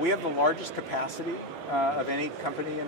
We have the largest capacity of any company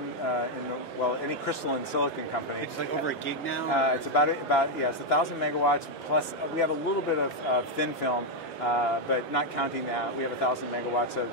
well, any crystalline silicon company. It's like over a gig now? It's about it's 1,000 megawatts plus we have a little bit of thin film, but not counting that, we have 1,000 megawatts of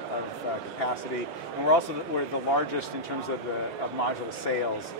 capacity, and we're the largest in terms of module sales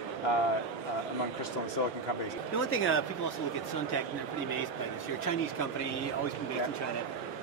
among crystalline silicon companies. The one thing people also look at Suntech and they're pretty amazed by this. You're a Chinese company, always been based in China.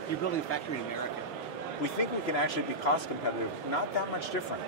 You're building a factory in America. We think we can actually be cost competitive, not that much different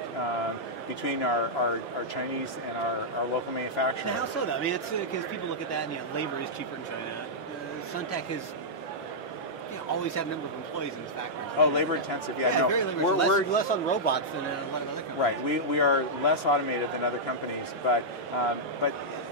between our Chinese and our local manufacturing. Now, how so though? I mean, it's because people look at that and labor is cheaper in China. Suntech has always had a number of employees in these factories. Oh, labor intensive, yeah. No. Very labor intensive. Less on robots than a lot of other companies. Right, we are less automated than other companies, but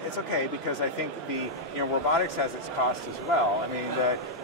it's okay because I think robotics has its costs as well. I mean,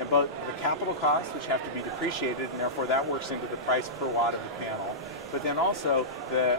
both the capital costs, which have to be depreciated, and therefore that works into the price per watt of the panel. But then also the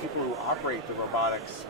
people who operate the robotics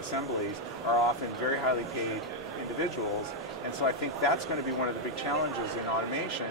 assemblies are often very highly paid individuals, and so I think that's going to be one of the big challenges in automation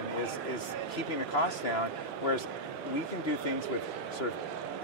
is keeping the costs down, whereas we can do things with sort of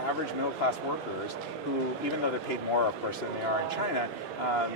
average middle-class workers who, even though they're paid more, of course, than they are in China,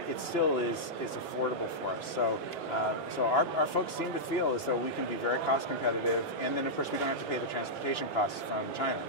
it still is affordable for us. So our folks seem to feel as though we can be very cost competitive, and then of course we don't have to pay the transportation costs from China.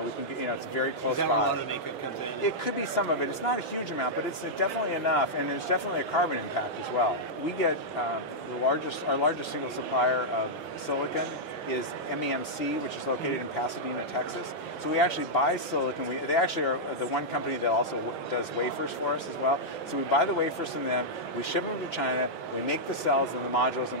We can get, it's very close by. Is that where a lot of the makeup comes in? It could be some of it. It's not a huge amount, but it's definitely enough, and there's definitely a carbon impact as well. We get our largest single supplier of silicon is MEMC, which is located in Pasadena, Texas. So we actually buy silicon. They actually are the one company that also does wafers for us as well. So we buy the wafers from them, we ship them to China, we make the cells and the modules, and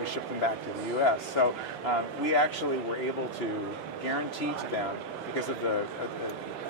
we ship them back to the US. So we actually were able to guarantee to them, because of the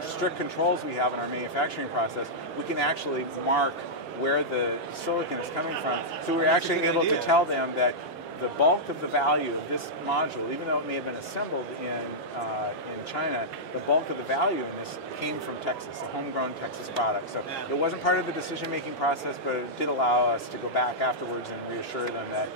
strict controls we have in our manufacturing process, we can actually mark where the silicon is coming from. So we're actually able to tell them that the bulk of the value of this module, even though it may have been assembled in China, the bulk of the value in this came from Texas, a homegrown Texas product. So it wasn't part of the decision-making process, but it did allow us to go back afterwards and reassure them that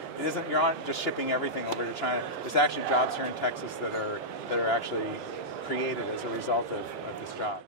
you're not just shipping everything over to China. There's actually jobs here in Texas that are actually created as a result of this job.